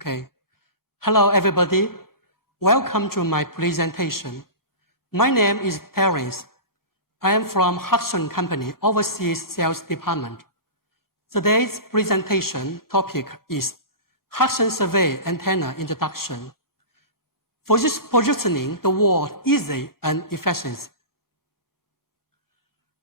Okay. Hello, everybody. Welcome to my presentation. My name is Terence. I am from Harxon Company, Overseas Sales Department. Today's presentation topic is Harxon Survey Antenna Introduction. For this positioning the word easy and efficient.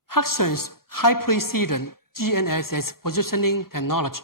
Harxon's high-precision GNSS positioning technology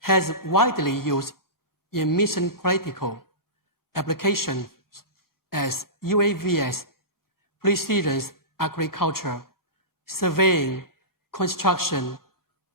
has widely used in mission-critical applications as UAVs, precision agriculture, surveying, construction,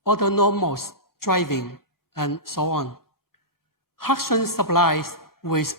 autonomous driving, and so on. Harxon supplies with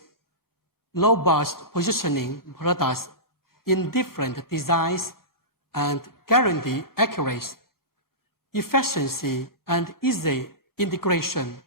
robust positioning products in different designs and guarantee accuracy, efficiency, and easy integration.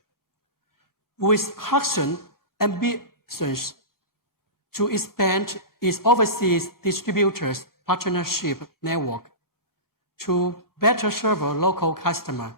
With Harxon ambitions to expand its overseas distributors partnership network to better serve local customers,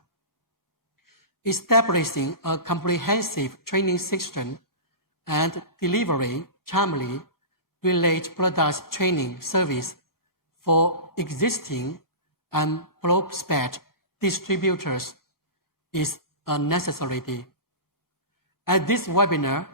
establishing a comprehensive training system and delivering timely related products training service for existing and prospective distributors is a necessity. At this webinar,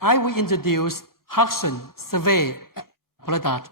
I will introduce Harxon Survey product.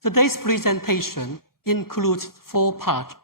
Today's presentation includes 4 parts.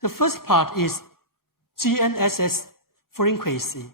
The first part is GNSS frequency,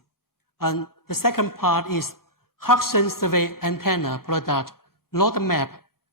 and the second part is Harxon Survey Antenna product roadmap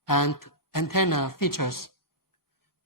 and antenna features.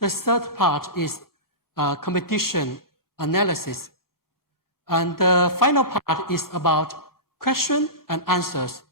The third part is competition analysis. And the final part is about questions and answers.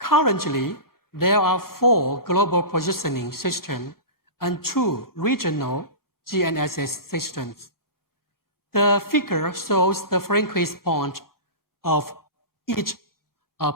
Currently, there are 4 global positioning systems and 2 regional GNSS systems. The figure shows the frequency point of each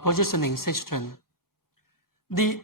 positioning system. The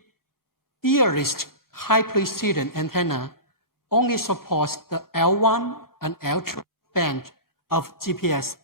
earliest high-precision antenna only supports the L1 and L2 band of GPS.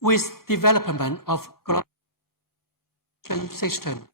With development of global system,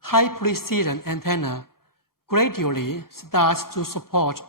high-precision antenna gradually starts to support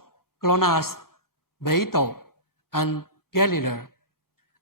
GLONASS, BeiDou, and Galileo,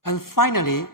and finally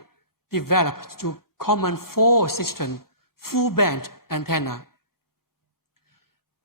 developed to common 4 system full-band antenna.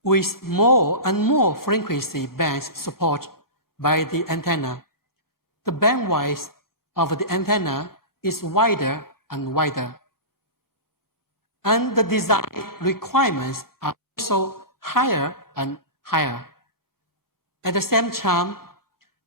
With more and more frequency bands support by the antenna, the bandwidth of the antenna is wider and wider. And the design requirements are also higher and higher. At the same time,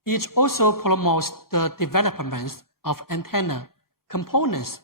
it also promotes the development of antenna components,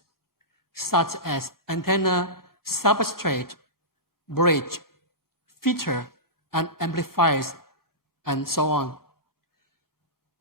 such as antenna substrate, bridge, filter, and amplifiers, and so on.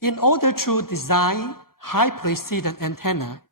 In order to design high-precision antenna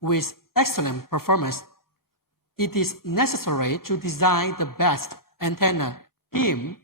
with excellent performance, it is necessary to design the best antenna beam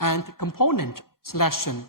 and component selection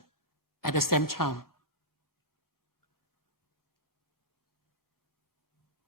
at the same time.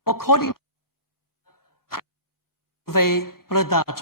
According to the product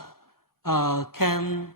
can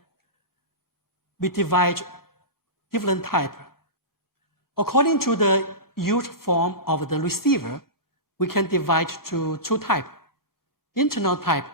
be divided different types. According to the use form of the receiver, we can divide to 2 types: internal type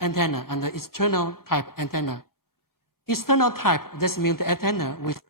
antenna and the external type antenna. External type, this means the antenna with.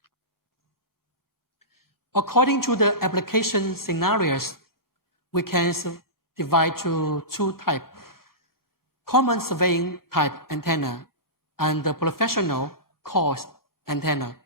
According to the application scenarios, we can divide to 2 types: common surveying type antenna and the professional course antenna.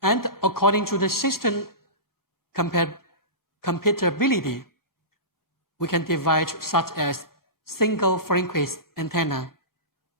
And according to the system compatibility, we can divide such as single frequency antenna,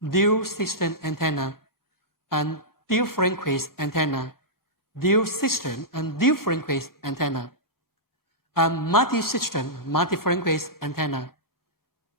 dual system antenna, and dual frequency antenna, dual system and dual frequency antenna, and multi-system, multi-frequency antenna,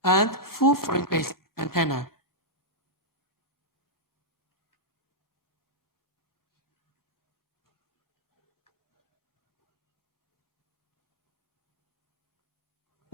and full frequency antenna.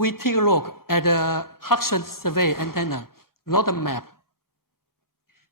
we take a look at the Harxon survey antenna road map.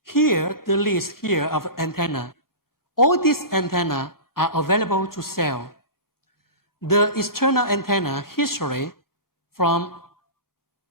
Here, the list here of antenna. All these antenna are available to sell. The external antenna history from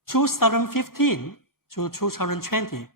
2015 to 2020.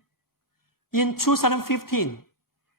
In 2015,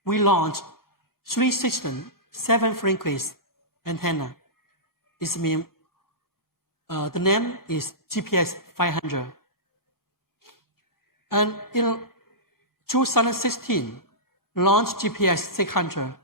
we launched 3 system, 7 frequency antenna. It means the name is GPS 500. And in 2016, launched GPS 600.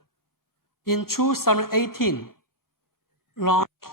In 2018, launched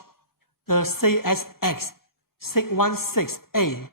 the CSX 616A.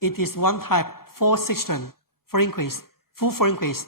It is one type 4 system frequency, full frequency.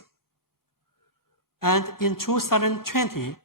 And in 2020,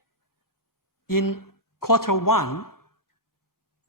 in Q1,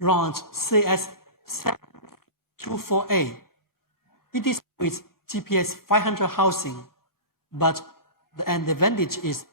launched CS24A. It is with GPS 500 housing, but the advantage is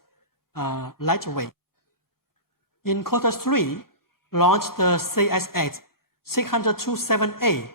lightweight. In Q3, launched the CSX 627A.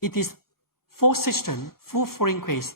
It is 4 system, full frequency,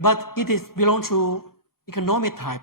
but it is belong to economic type.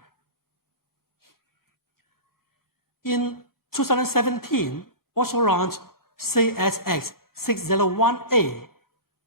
In 2017, also launched CSX 601A.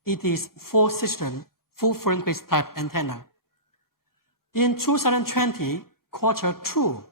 It is 4 system, full frequency type antenna. In 2020, Q2,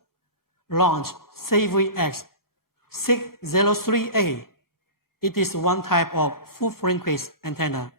launched CVX 603A. It is one type of full frequency antenna,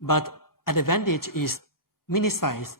but advantage is mini size.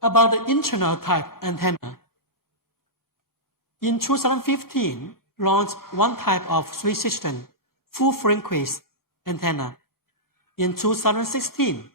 About the internal type antenna. In 2015, launched one type of 3 system, full frequency antenna. In 2016,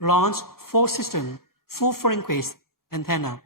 launched 4 system, full frequency antenna.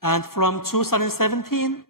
And from 2017,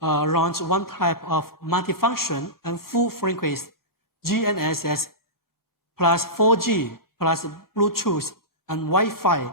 launched one type of multifunction and full frequency GNSS plus 4G plus Bluetooth and Wi-Fi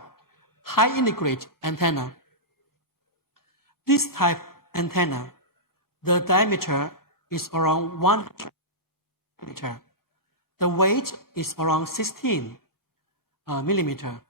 high integrate antenna. This type antenna, the diameter is around 1 millimeter. The weight is around 16 millimeter.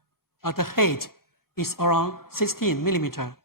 The height is around 16 millimeter.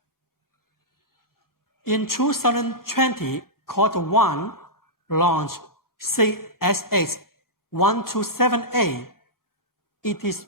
In 2020, Q1 launched CSX 127A. It is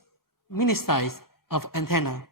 mini size of antenna.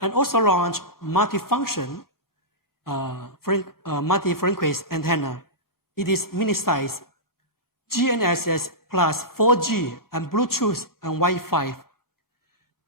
And also launched multifunction multi-frequency antenna. It is mini size, GNSS plus 4G and Bluetooth and Wi-Fi.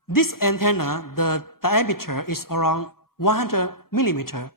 This antenna, the diameter is around 100 millimeter.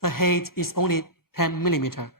The height is only 10 millimeter.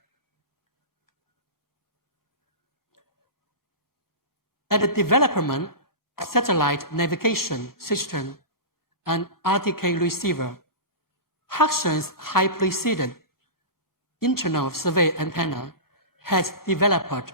At the development of satellite navigation system and RTK receiver, Harxon's high precision internal survey antenna has developed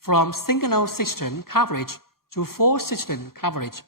from single system coverage to 4 system coverage,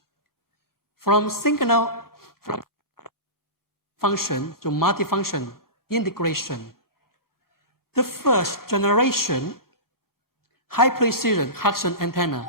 from function to multifunction integration. The first generation high precision Harxon antenna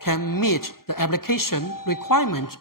can meet the application requirement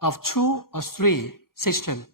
of 2 or 3 systems.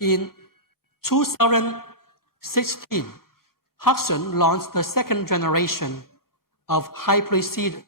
In 2016, Harxon launched the second generation of high precision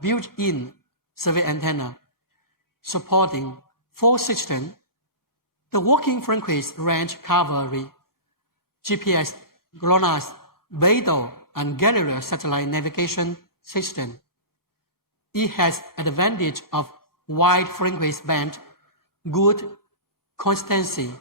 built-in survey antenna, supporting 4 systems. The working frequency range covers GPS, GLONASS, Beidou, and Galileo satellite navigation system. It has advantage of wide frequency band, good consistency,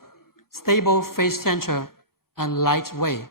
stable phase center, and lightweight.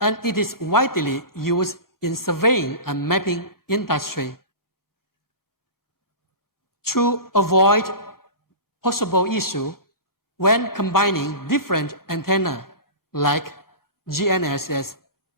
And it is widely used in surveying and mapping industry. To avoid possible issue when combining different antenna like GNSS,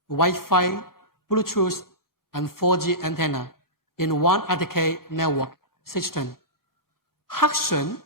Wi-Fi, Bluetooth, and 4G antenna in one RTK network system, Harxon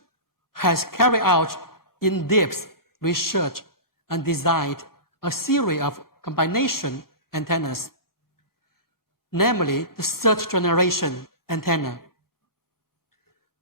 has carried out in-depth research and designed a series of combination antennas, namely the third generation antenna,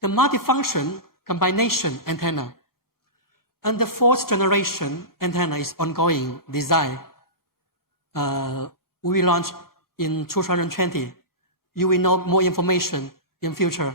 the multifunction combination antenna, and the fourth generation antenna is ongoing design. We will launch in 2020. You will know more information in future.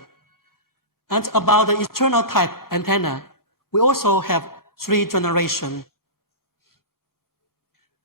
And about the external type antenna, we also have 3 generations.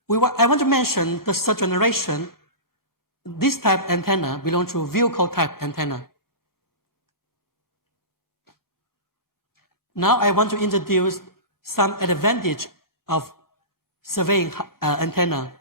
I want to mention the third generation. This type antenna belongs to vehicle type antenna. Now I want to introduce some advantage of surveying antenna.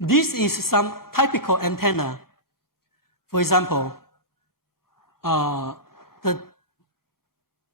This is some typical antenna. For example,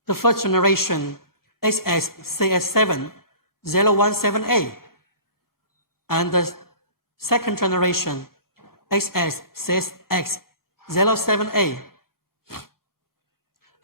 the first generation XS-CS7 017A and the second generation XS-CSX 07A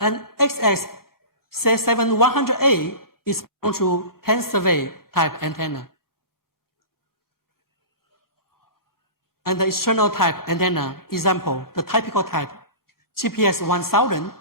and XS-CS7 is belong to 10 survey type antenna. And the external type antenna, example, the typical type GPS 1000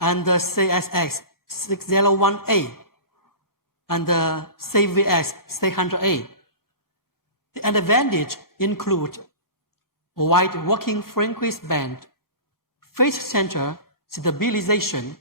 and the CSX 601A and the CVS 600A. The advantage include a wide working frequency band, phase center stabilization,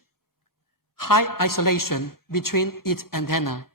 high isolation between each antenna,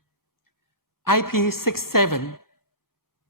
IP67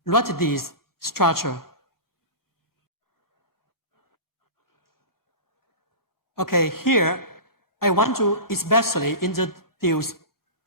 lattice structure. Okay, here I want to especially introduce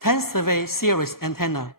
10 survey series antenna.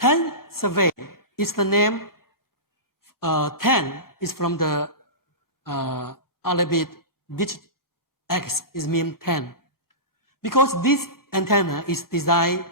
10 survey is the name. 10 is from the alphabet digit X is mean 10. Because this antenna is designed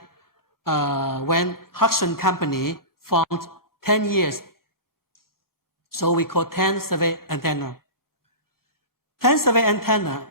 when Harxon company found 10 years. So we call 10 survey antenna. 10 survey antenna.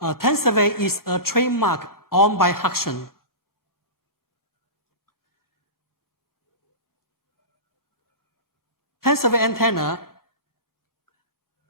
10 survey is a trademark owned by Harxon. Survey antenna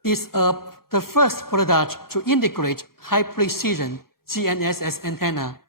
is the first product to integrate high precision GNSS antenna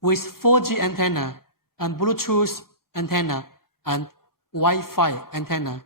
with 4G antenna and Bluetooth antenna and Wi-Fi antenna.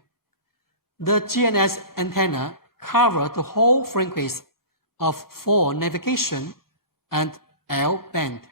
The GNSS antenna covers the whole frequency of 4 navigation and L band.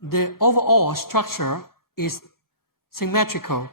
The overall structure is symmetrical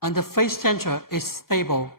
and the phase center is stable,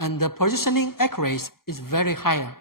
and the positioning accuracy is very high.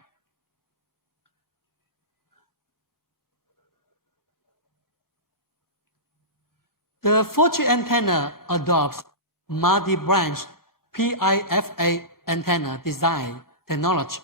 The 4G antenna adopts multi-branch PIFA antenna design technology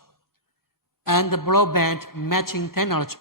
and the broadband matching technology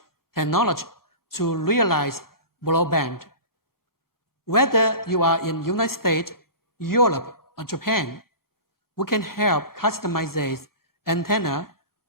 to realize broadband. Whether you are in United States, Europe, or Japan, we can help customize this antenna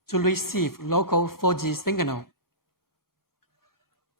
to receive local 4G signal.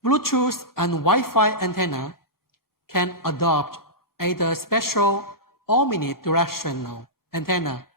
Bluetooth and Wi-Fi antenna can adopt either special omnidirectional antenna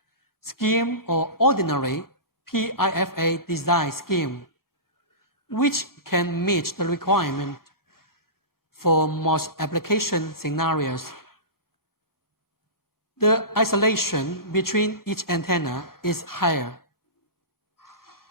scheme or ordinary PIFA design scheme, which can meet the requirement for most application scenarios. The isolation between each antenna is higher.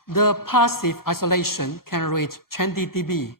The passive isolation can reach 20 dB,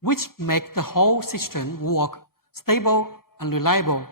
which makes the whole system work stable and reliable.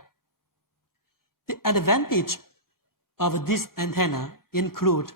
The advantage of this antenna include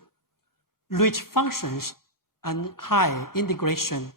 rich functions and high integration,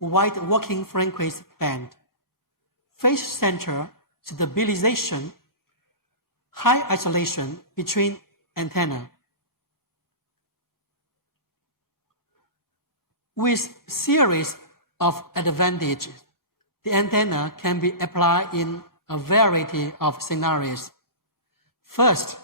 wide working frequency band, phase center stabilization, high isolation between antenna. With series of advantages, the antenna can be applied in a variety of scenarios. First,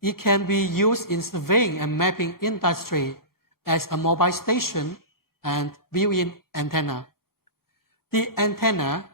it can be used in surveying and mapping industry as a mobile station and built-in antenna. The antenna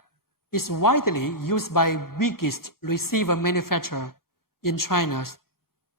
is widely used by biggest receiver manufacturers in China,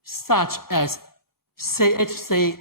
such as CHC,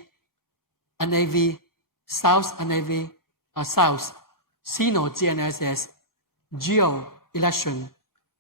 NAV, South NAV, South, Sino GNSS, Geo Election,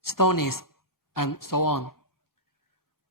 Stoneys, and so on,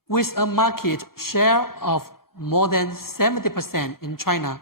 with a market share of more than 70% in China.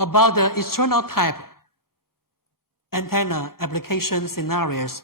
About the external type antenna application scenarios,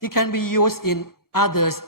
it can be used in others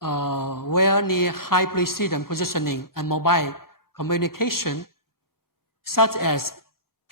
where near high precision positioning and mobile communication, such as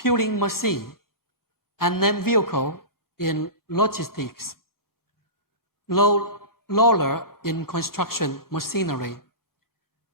pulling machine, unmanned vehicle in logistics, roller in construction machinery.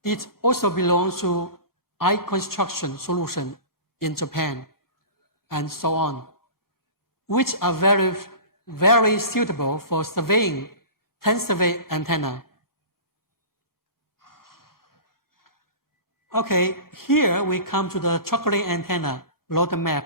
It also belongs to I-construction solution in Japan, and so on, which are very suitable for surveying, tent survey antenna. Okay, here we come to the chocolate antenna roadmap.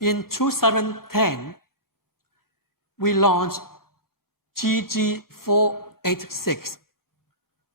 In 2010, we launched GG486.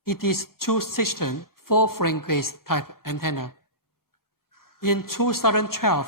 It is two-system, 4-frequency type antenna. In 2012,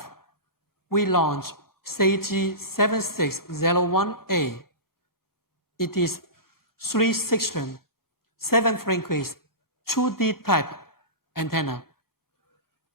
we launched CG7601A. It is 3-system, 7-frequency, 2D type antenna.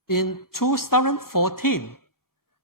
In 2014,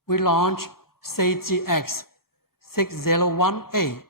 we launched CGX601A.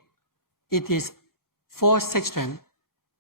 It is 4-system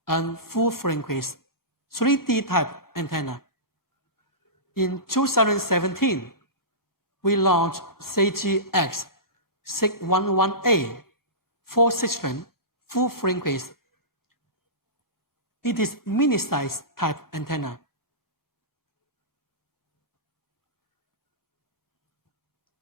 and full frequency 3D type antenna. In 2017, we launched CGX611A, 4-system, full frequency. It is mini-size type antenna.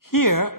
Here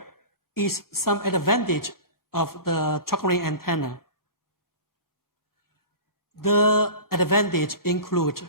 is some advantage of the chocolate antenna. The advantage include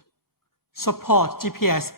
support GPS,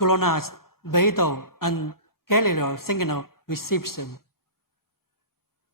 GLONASS, Beidou, and Galileo signal reception.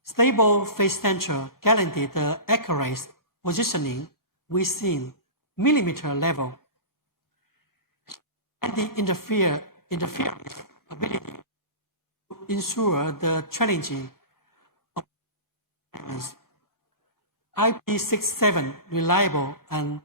Stable phase center guarantee the accurate positioning within millimeter level, and the interference ability to ensure the challenging of IP67 reliable and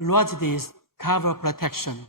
ruggedized cover protection.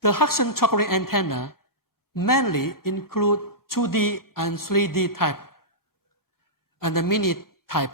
The Harxon chocolate antenna mainly include 2D and 3D type and the mini type.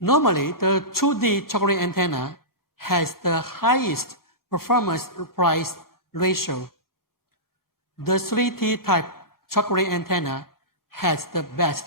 Normally, the 2D chocolate antenna has the highest performance-price ratio. The 3D type chocolate antenna has the best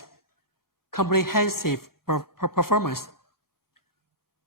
comprehensive performance.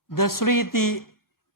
The 3D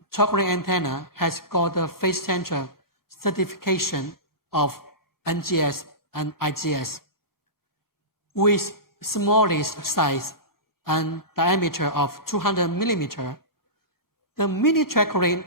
chocolate antenna has got the phase center certification of NGS and IGS, with smallest size and diameter of 200 millimeter. The mini chocolate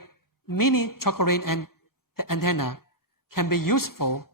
antenna can be useful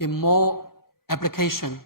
in more application.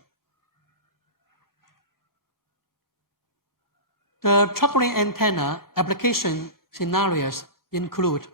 The chocolate antenna application scenarios include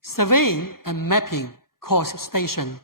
surveying and mapping coast station,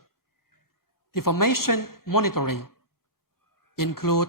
deformation monitoring, include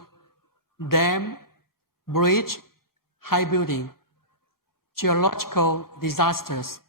dam, bridge, high building, geological disasters,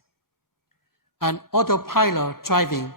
and autopilot driving,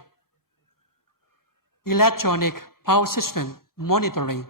electronic power system monitoring,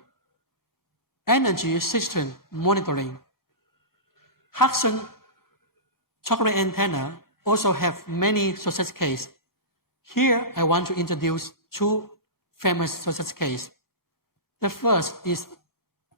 energy system monitoring. Harxon chocolate antenna also have many success cases. Here I want to introduce two famous success cases. The first is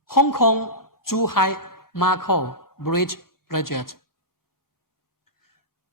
Hong Kong-Zhuhai-Macau Bridge project.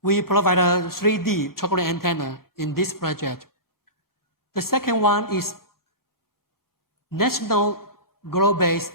We provide a 3D chocolate antenna in this project. The second one is National Global-Based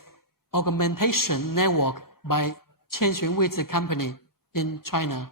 Augmentation Network by Qianxun Weizi Company in China.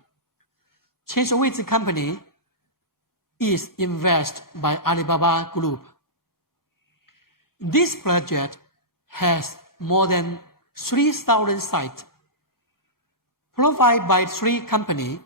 Change company is invested by Alibaba Group. This project has more than 3,000 sites provided by 3 companies,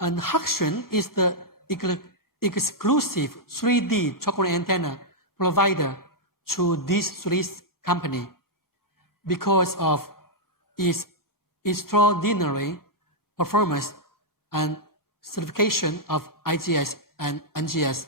and Harxon is the exclusive 3D chocolate antenna provider to these 3 companies because of its extraordinary performance and certification of IGS and NGS.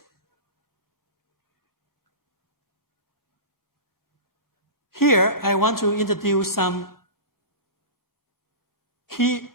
Here, I want to introduce some key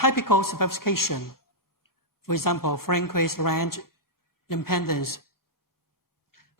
typical specification. For example, frequency range, impedance.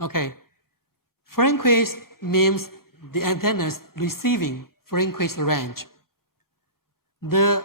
Okay, frequency means the antenna's receiving frequency range. The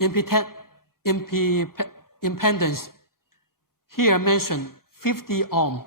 impedance here mentioned 50 ohm.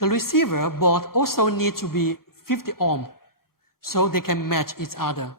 The receiver board also needs to be 50 ohm so they can match each other.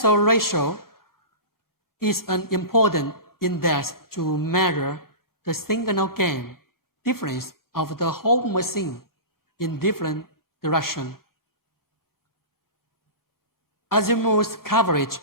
SO ratio is an important index to measure the signal gain difference of the whole machine in different directions. Azimuth coverage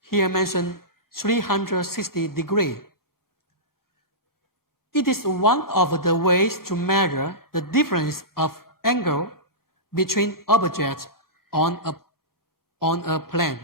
here mentioned 360 degrees. It is one of the ways to measure the difference of angle between objects on a plane.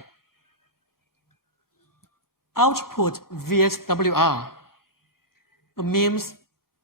Output VSWR means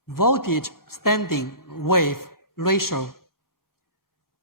voltage standing wave ratio.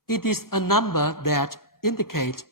It is a number that indicates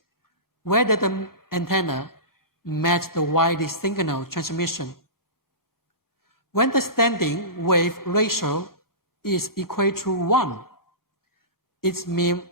whether the antenna matches the widest signal transmission. When the standing wave ratio is equal to 1, it means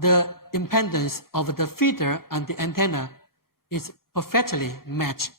the impedance of the feeder and the antenna is perfectly matched.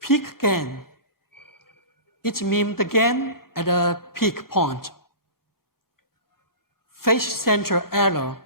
Peak gain. It means the gain at a peak point. Phase center error.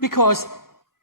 Because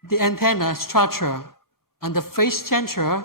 the antenna structure and the phase center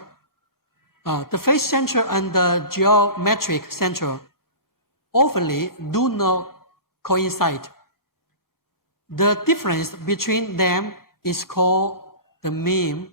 and the geometric center often do not coincide. The difference between them is called the mean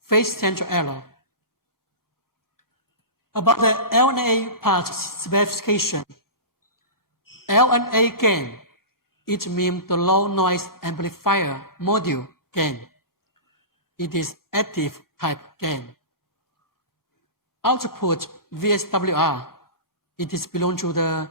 phase center error. About the LNA part specification, LNA gain, it means the low noise amplifier module gain. It is active type gain. Output VSWR, it is belong to the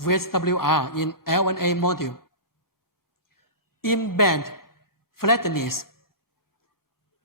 VSWR in LNA module. In-band flatness,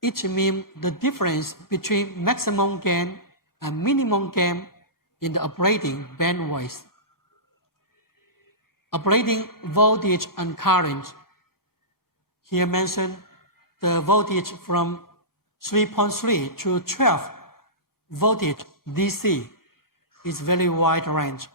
it means the difference between maximum gain and minimum gain in the operating bandwidth. Operating voltage and current. Here mentioned the voltage from 3.3 to 12 voltage DC is very wide range.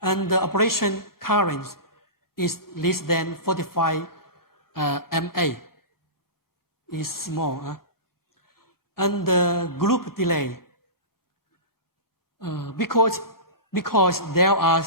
And the operation current is less than 45 MA. Is small. And the group delay. Because there are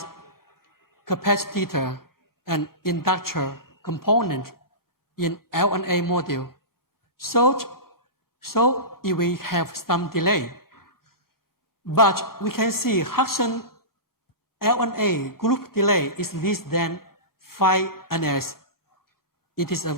capacitor and inductor component in LNA module. So it will have some delay. But we can see Harxon LNA group delay is less than 5 ns. It is a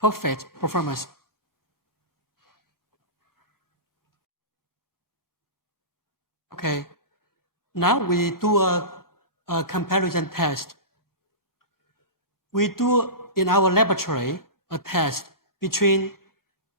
perfect performance. Okay, now we do a comparison test. We do in our laboratory a test between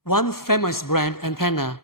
one famous brand antenna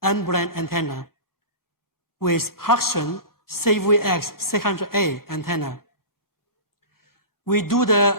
and brand antenna with Harxon CVX600A antenna. We do the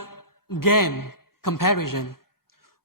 gain comparison.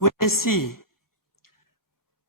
We can see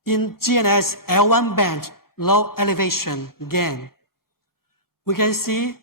in GNS L1 band low elevation gain, we can see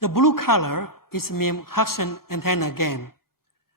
the blue color is mean Harxon antenna gain,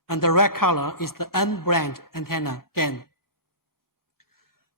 and the red color is the N-band antenna gain.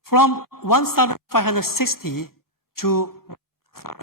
From 1560 to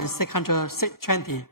620,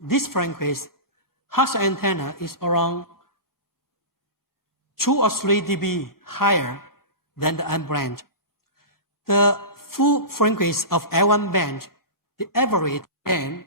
this frequency, Harxon antenna is around 2 or 3 dB higher than the N-band. The full frequency of L1 band, the average gain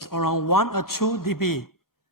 is around 1 or 2 dB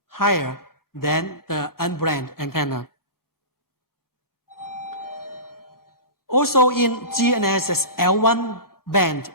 higher than the N-band antenna. Also in GNSS L1 band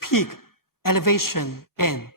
peak elevation gain.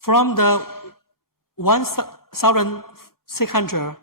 From the 1600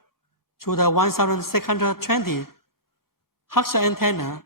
to the 1620 Harxon antenna,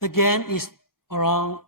the gain is around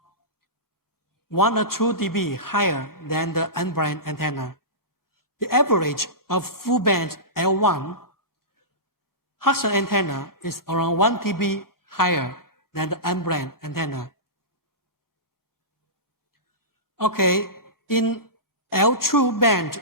1 or 2 dB higher than the N-band antenna. The average of full band L1 Harxon antenna is around 1 dB higher than the N-band antenna. Okay, in L2 band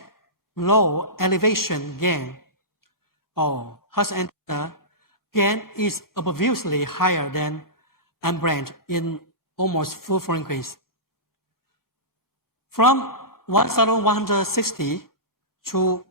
low elevation gain, or Harxon antenna gain is obviously higher than N-band in almost full frequency. From 1160 to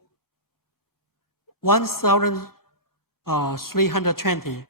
1320,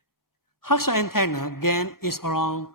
Harxon antenna gain is around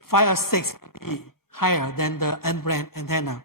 5 or 6 dB higher than the N-band antenna.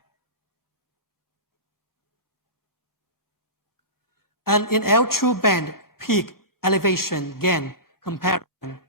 And in L2 band peak elevation gain comparison,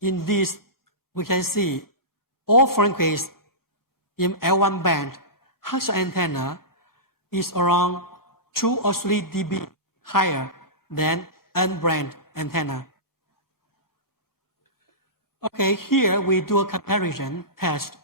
in this we can see all frequencies in L1 band Harxon antenna is around 2 or 3 dB higher than N-band antenna. Okay, here we do a comparison test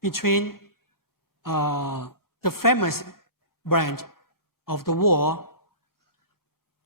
between the famous brand of the world,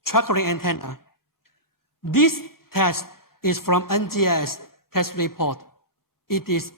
tracking antenna. This test is from NGS test report. It is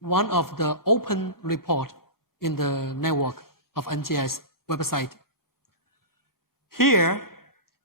one of the open report in the network of NGS website. Here,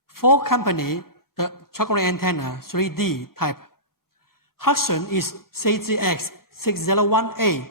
4 company, the tracking antenna 3D type. Harxon is CGX601A.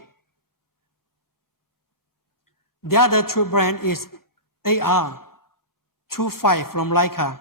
The other 2 brand is AR25 from Leica,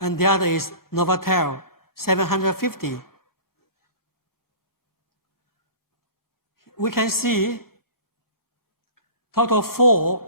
and the other is Novatel 750. We can see total 4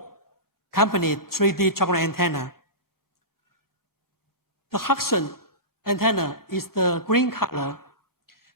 company 3D tracking antenna. The Harxon antenna is the green color.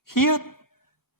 Here,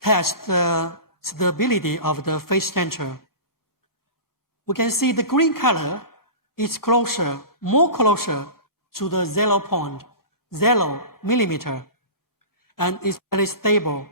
test the stability of the phase center. We can see the green color is closer, more closer to the 0.0 millimeter, and is very stable.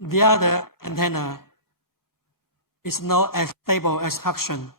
The other antenna is not as stable as Harxon.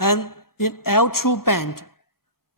And in L2 band,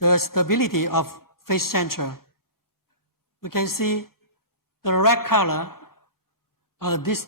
the stability of phase center, we can see the red color, this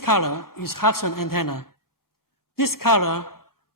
color is Harxon antenna. This color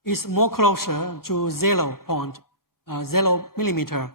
is more closer to 0.0 millimeter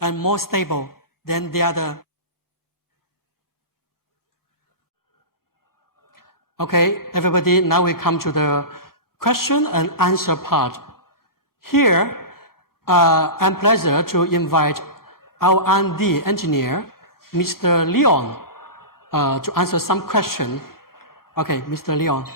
and more stable than the other. Okay, everybody, now we come to the question and answer part. Here, I'm pleased to invite our R&D engineer, Mr. Leon, to answer some question. Okay, Mr. Leon.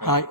Hi.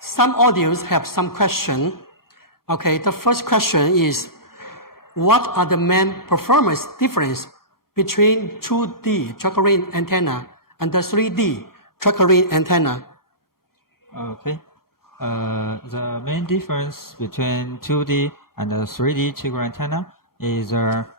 Some audience have some question. Okay, the first question is, what are the main performance difference between 2D tracking antenna and the 3D tracking antenna? Okay. The main difference between 2D and the 3D tracking antenna is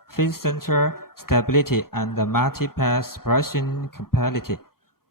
phase center stability and the multi-path suppression capability.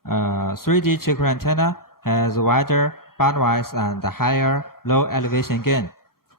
3D tracking antenna has wider bandwidth and higher low elevation gain.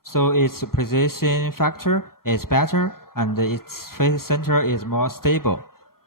so its precision factor is better and its phase center is more stable.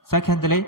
Secondly,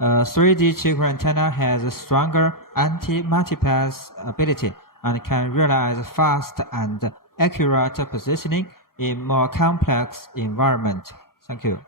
3D checker antenna has a stronger anti-multipass ability and can realize fast and accurate positioning in more complex environment. Thank you.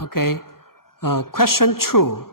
Okay. Question 2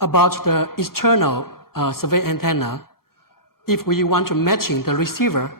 about the external survey antenna. If we want to matching the receiver,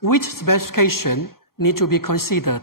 which specification need to be considered?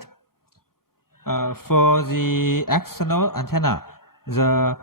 For the external antenna, the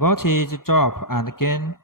voltage drop and gain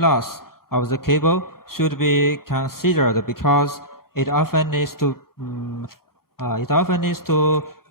loss of the cable should be considered because it often needs to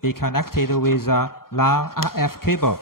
be connected with a long RF cable.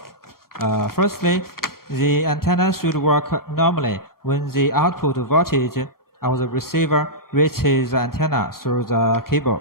Firstly, the antenna should work normally when the output voltage of the receiver reaches the antenna through the cable.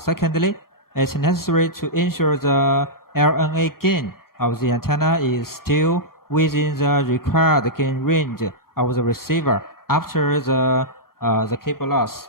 Secondly, it's necessary to ensure the LNA gain of the antenna is still within the required gain range of the receiver after the cable loss.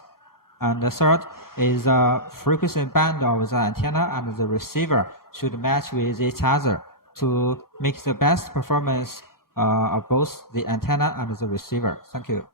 And the third is the frequency band of the antenna and the receiver should match with each other to make the best performance of both the antenna and the receiver. Thank you.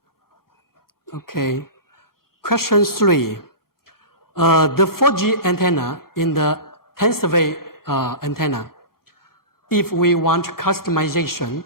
Okay. Question 3. The 4G antenna in the 10 survey antenna. If we want customization,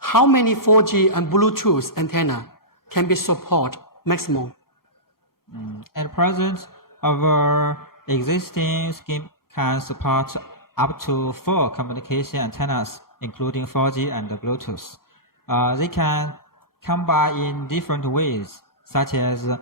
how many 4G and Bluetooth antenna can be support maximum? At present, our existing scheme can support up to 4 communication antennas, including 4G and Bluetooth. They can combine in different ways, such as 3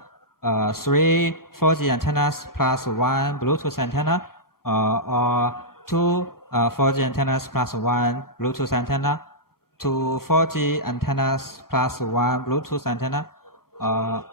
4G antennas plus 1 Bluetooth antenna, or 2 4G antennas plus 1 Bluetooth antenna, 2 4G antennas plus 1 Bluetooth antenna, or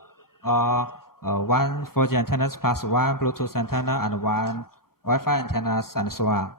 1 4G antennas plus 1 Bluetooth antenna and 1 Wi-Fi antennas, and so on.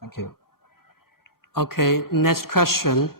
Thank you. Okay, next question.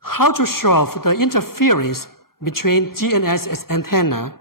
How to solve the interference between GNSS antenna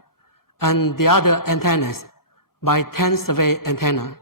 and the other antennas by 10 survey antenna?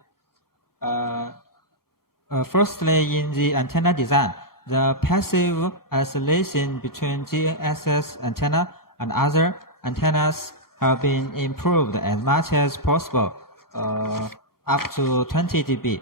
Firstly, in the antenna design, the passive isolation between GNSS antenna and other antennas have been improved as much as possible, up to 20 dB,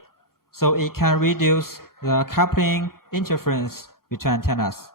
so it can reduce the coupling interference between antennas.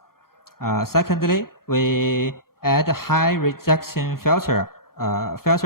Secondly, we add high rejection filter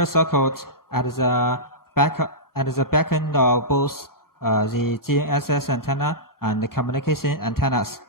circuit at the back end of both the GNSS antenna and the communication antennas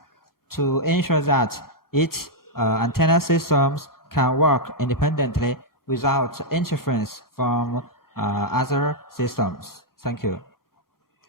to ensure that each antenna systems can work independently without interference from other systems. Thank you.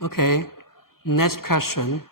Okay, next question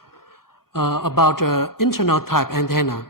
about internal type antenna.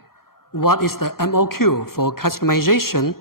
What is the MOQ for customization?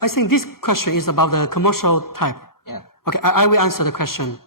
I think this question is about the commercial type. Yeah. Okay, I will answer the question.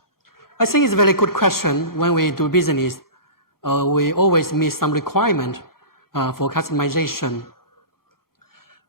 I think it's a very good question. When we do business, we always meet some requirement for customization.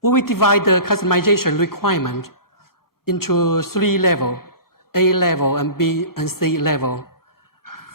We will divide the customization requirement into 3 levels, A level and B and C level.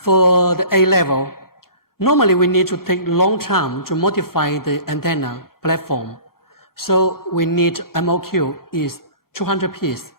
For the A level, normally we need to take long time to modify the antenna platform. So we need MOQ is 200 pieces.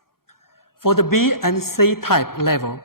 For the B and C type level,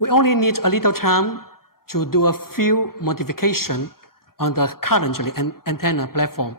we only need a little time to do a few modification on the currently antenna platform.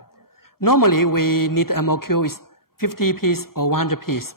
Normally we need MOQ is 50 pieces or 100 pieces.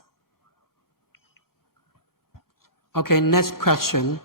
Okay, next question.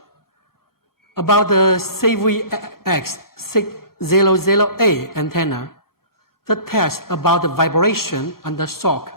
About the CVX600A antenna, the test about the vibration and the shock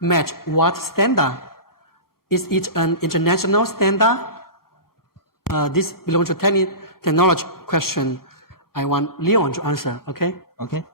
match what standard? Is it an international standard? This belongs to technology question. I want Leon to answer, okay? Okay.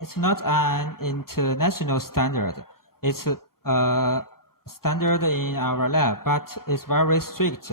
It's not an international standard. It's a standard in our lab, but it's very strict.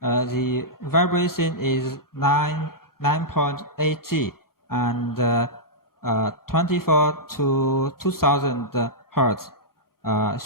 The vibration is 9.8 G, and 24 to 2000 hertz.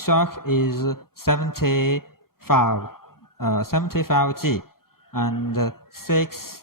Shock is 75G, and 6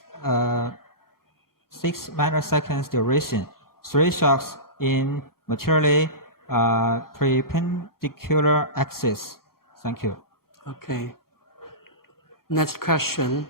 microseconds duration. 3 shocks in materially perpendicular axis. Thank you. Okay. Next question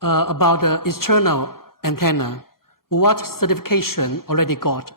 about the external antenna. What certification already got?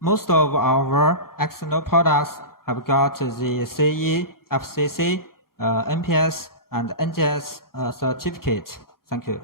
Most of our external products have got the CE, FCC, NPS, and NGS certificate. Thank you.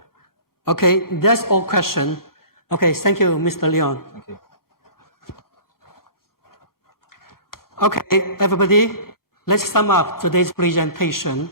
Okay, that's all question. Okay, thank you, Mr. Leon. Thank you. Okay, everybody, let's sum up today's presentation.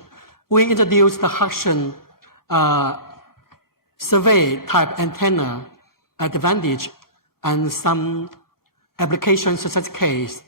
We introduced the Harxon survey type antenna advantage and some application success case,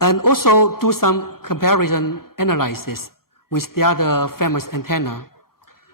and also do some comparison analysis with the other famous antenna.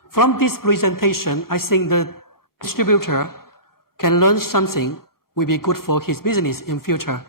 From this presentation, I think the distributor can learn something will be good for his business in future.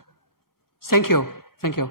Thank you. Thank you.